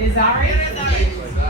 Izari?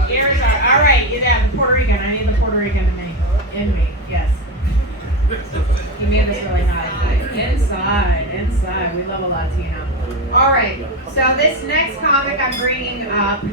Irizarry. All right, yeah, Puerto Rican. I need the Puerto Rican in me. Yes. He made this really hot. Inside. We love a Latino. All right. So this next comic I'm bringing up,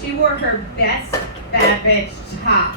she wore her best bad bitch top.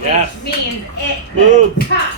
Yes. Which means it Move. could top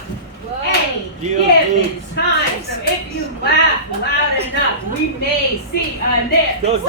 a given time. So if you laugh loud enough, we may see a nip. Go see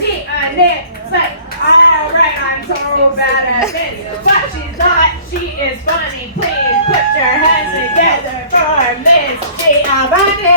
See a nip. It's like, all right, I'm so bad at this, but she's not. She is funny. Please put your hands together for Miss Giovanni.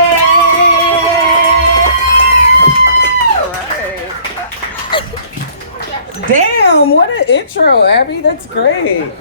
Damn, what an intro, Abby. That's great.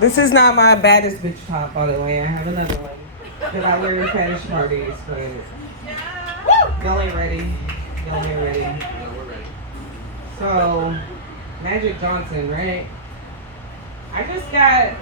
This is not my baddest bitch top, by the way. I have another one that I wear to fetish parties, but y'all ain't ready. So, Magic Johnson, right? I just got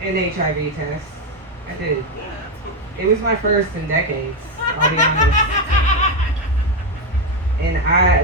an HIV test. I did. It was my first in decades, I'll be honest. And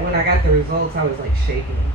when I got the results, I was like shaking.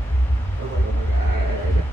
I was like, oh my God.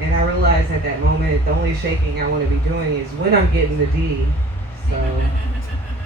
And I realized at that moment, the only shaking I want to be doing is when I'm getting the D. So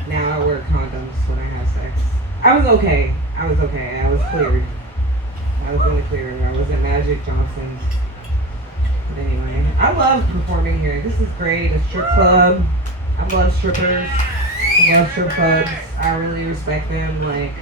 now I wear condoms when I have sex. I was okay. I was cleared. I was really cleared. I was at Magic Johnson's. But anyway, I love performing here. This is great. A strip club. I love strippers. I love strip clubs. I really respect them. Like,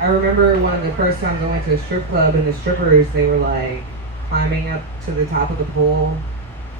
I remember one of the first times I went to a strip club and the strippers, they were like climbing up to the top of the pole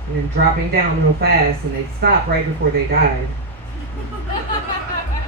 and then dropping down real fast, and they'd stop right before they died.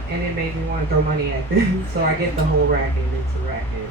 And it made me want to throw money at them. So I get the whole racket. It's a racket.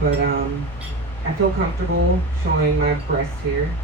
But I feel comfortable showing my breasts here.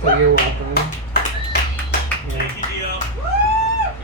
So you're welcome. Yeah.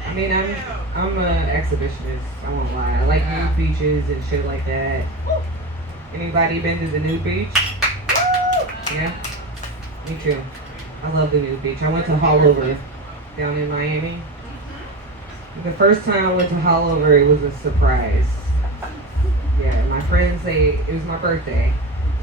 I mean, I'm an exhibitionist. I won't lie. I like nude beaches and shit like that. Anybody been to the nude beach? Yeah? Me too. I love the nude beach. I went to Hollover down in Miami. The first time I went to Hollover, it was a surprise. Yeah, my friends, it was my birthday.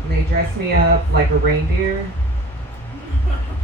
And they dressed me up like a reindeer.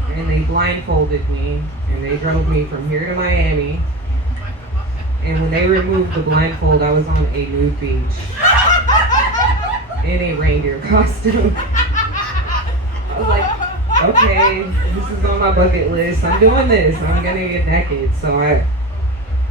And they blindfolded me. And they drove me from here to Miami. And when they removed the blindfold, I was on a nude beach. In a reindeer costume. I was like, okay, this is on my bucket list. I'm doing this. I'm gonna get naked. So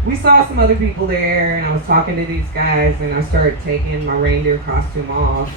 we saw some other people there, and I was talking to these guys, and I started taking my reindeer costume off.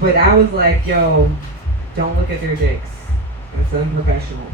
But I was like, yo, don't look at their dicks. That's unprofessional.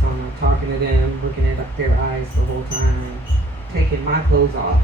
So I'm talking to them, looking at their eyes the whole time, taking my clothes off.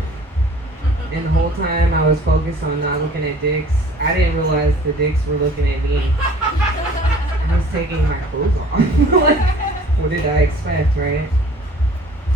And the whole time I was focused on not looking at dicks. I didn't realize the dicks were looking at me. I was taking my clothes off. Like, what did I expect, right?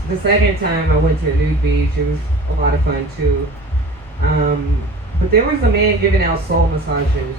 The second time I went to a nude beach, it was a lot of fun too. But there was a man giving out soul massages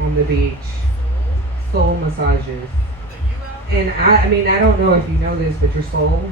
on the beach. Soul massages. And I mean, I don't know if you know this, but your soul,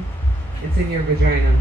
it's in your vagina.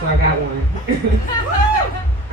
So I got one.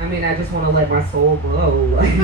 I mean, I just want to let my soul glow. Like, it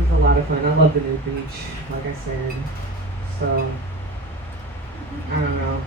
was a lot of fun. I love the nude beach, like I said. So, I don't know.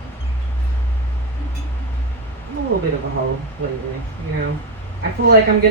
I'm a little bit of a hoe lately, you know. I feel like I'm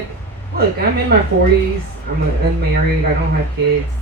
I'm in my 40s. I'm unmarried. I don't have kids.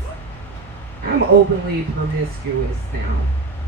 I'm openly promiscuous now,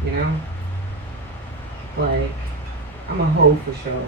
you know? Like, I'm a hoe for sure.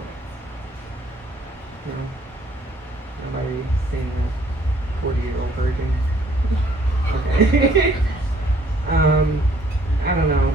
You know? Nobody seen a 40-year-old virgin. Okay. I don't know.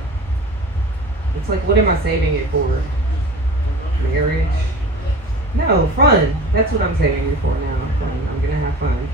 It's like, what am I saving it for? Marriage? No, fun. That's what I'm saving it for now. Fun. I'm gonna have fun.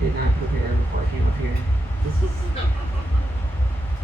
Did not prepare before I came up here.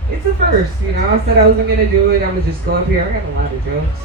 It's a first, you know. I said I wasn't gonna do it. I'm gonna just go up here. I got a lot of jokes.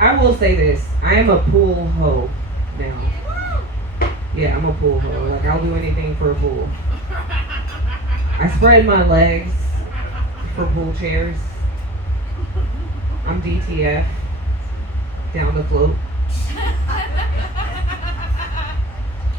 I will say this. I am a pool hoe now. Yeah, I'm a pool hoe. Like, I'll do anything for a pool. I spread my legs for pool chairs. I'm DTF, down the float.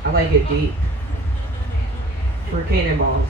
I like it deep. For cannonballs.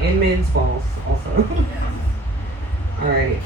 And men's balls, also. Alright.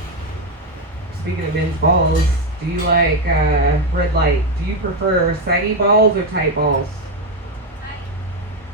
Speaking of men's balls, do you like red light? Do you prefer saggy balls or tight balls?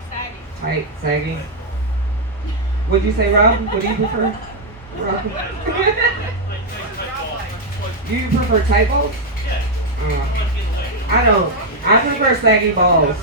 Saggy. Tight, saggy. What'd you say, Rob? What do you prefer? Rob? Do you prefer tight balls? I don't. I prefer saggy balls.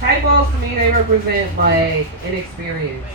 Tight balls to me, they represent like inexperience,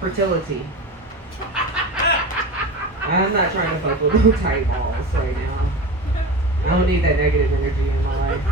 fertility. I'm not trying to fuck with no tight balls right now. I don't need that negative energy in my life.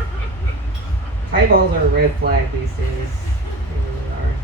Tight balls are a red flag these days. They really are.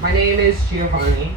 My name is Giovanni.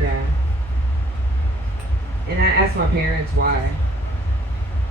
Yeah. And I asked my parents why.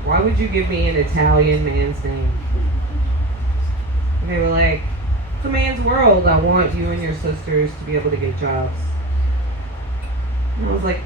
Why would you give me an Italian man's name? And they were like, it's a man's world. I want you and your sisters to be able to get jobs. And I was like,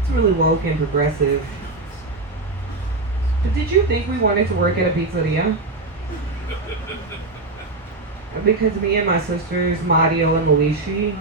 it's really woke and progressive. But did you think we wanted to work at a pizzeria? Because me and my sisters, Mario and Luigi,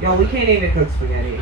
y'all, we can't even cook spaghetti.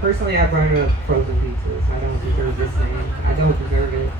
Personally, I burn up frozen pizzas. I don't deserve this name. I don't deserve it.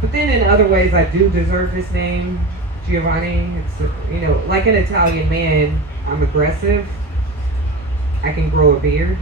But then in other ways, I do deserve this name, Giovanni. It's, you know, like an Italian man, I'm aggressive. I can grow a beard.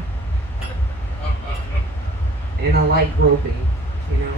And I like groping, you know.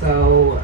So,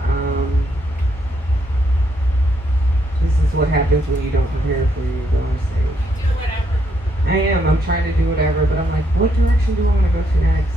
this is what happens when you don't prepare for your go on stage. Do whatever. I am. I'm trying to do whatever, but I'm like, what direction do I want to go to next?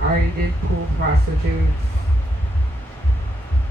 I already did pool prostitutes.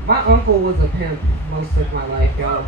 My uncle was a pimp most of my life, y'all.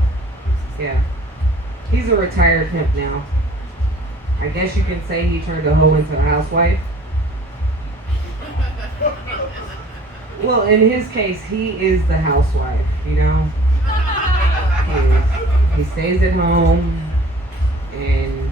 Yeah. He's a retired pimp now. I guess you can say he turned a hoe into a housewife. Well, in his case, he is the housewife, you know? He stays at home, and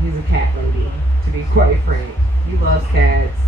he's a cat lady, to be quite frank. He loves cats.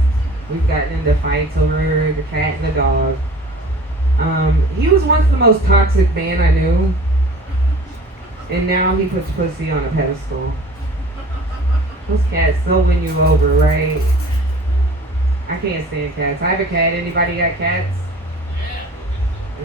We've gotten into fights over the cat and the dog. He was once the most toxic man I knew, and now he puts pussy on a pedestal. Those cats, they'll win you over, right? I can't stand cats. I have a cat. Anybody got cats?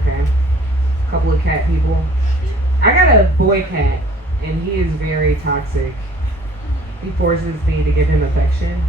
Okay. A couple of cat people. I got a boy cat, and he is very toxic. He forces me to give him affection,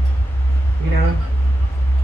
you know?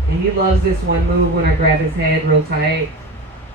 And he loves this one move when I grab his head real tight,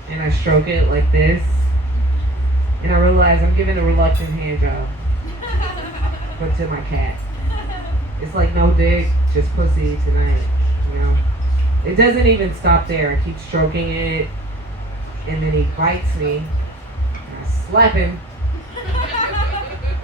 and I stroke it like this. And I realize I'm giving a reluctant hand job, but to my cat. It's like no dick, just pussy tonight, you know? It doesn't even stop there. I keep stroking it, and then he bites me, and I slap him,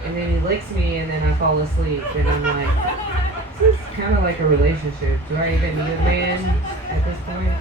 and then he licks me, and then I fall asleep, and I'm like, this is kind of like a relationship. Do I even need a man at this point?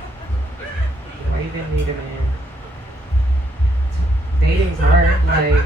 Do I even need a man? Dating's hard, like,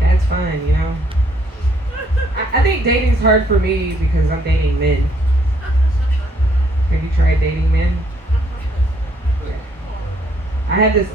that's fine, you know? I think dating's hard for me because I'm dating men. Have you tried dating men? Yeah. I have this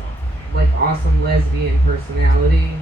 like awesome lesbian personality,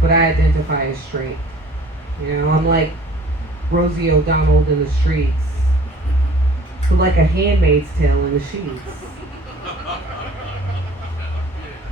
but I identify as straight. You know, I'm like Rosie O'Donnell in the streets, but like a Handmaid's Tale in the sheets.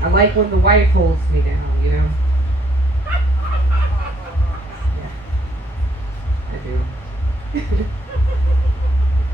I like when the wife holds me down, you know? I do.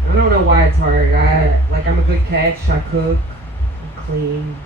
I don't know why it's hard. I'm a good catch. I cook. I clean.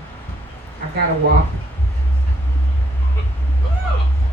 I've got a walk.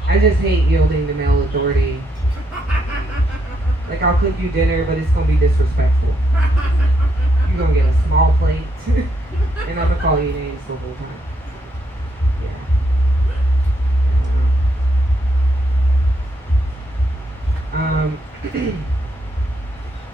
I just hate yielding to male authority. Like, I'll cook you dinner, but it's gonna be disrespectful. You're gonna get a small plate, and I'm gonna call you names the whole time. Yeah.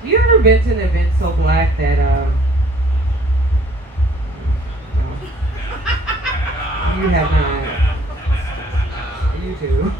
You ever been to an event so black that no, you have not. You too.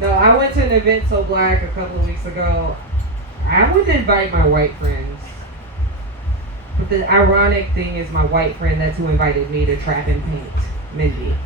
No, I went to an event so black a couple of weeks ago. I would invite my white friends. But the ironic thing is my white friend, that's who invited me to Trap and Paint, Mindy.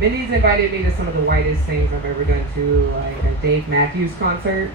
Mindy's invited me to some of the whitest things I've ever done to, like a Dave Matthews concert.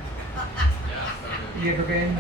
You ever been?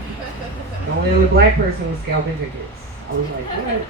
The only other black person was scalping tickets. I was like, what?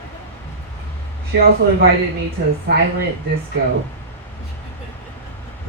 She also invited me to Silent Disco.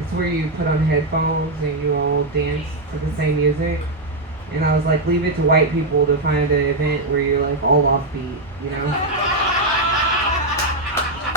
It's where you put on headphones and you all dance to the same music. And I was like, leave it to white people to find an event where you're like all offbeat, you know?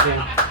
Yeah.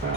So,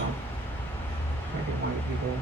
fucking white people.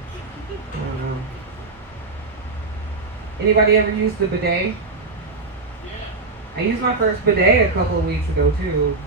I don't know. Anybody ever used the bidet? I used my first bidet a couple of weeks ago too.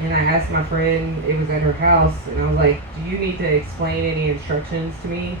And I asked my friend, it was at her house, and I was like, do you need to explain any instructions to me?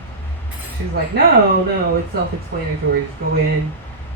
She was like, no, it's self-explanatory, just go in.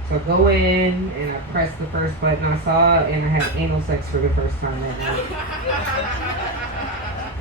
So I go in, and I press the first button I saw, and I had anal sex for the first time that night.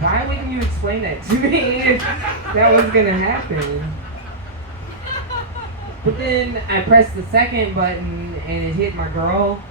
Why wouldn't you explain that to me if that was gonna happen? But then I pressed the second button, and it hit my girl.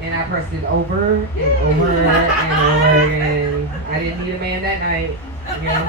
And I pressed it over and over and over again. I didn't need a man that night, you know.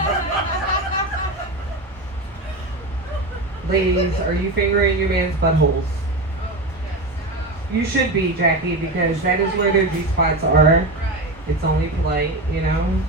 Ladies, are you fingering your man's buttholes? You should be, Jackie, because that is where their G-spots are. It's only polite, you know.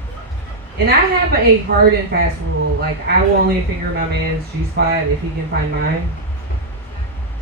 And I have a hard and fast rule. Like, I will only finger my man's G-spot if he can find mine.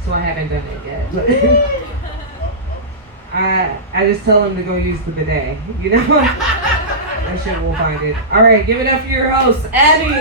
So I haven't done it yet. I just tell him to go use the bidet, you know? That shit will find it. All right, give it up for your host, Abby.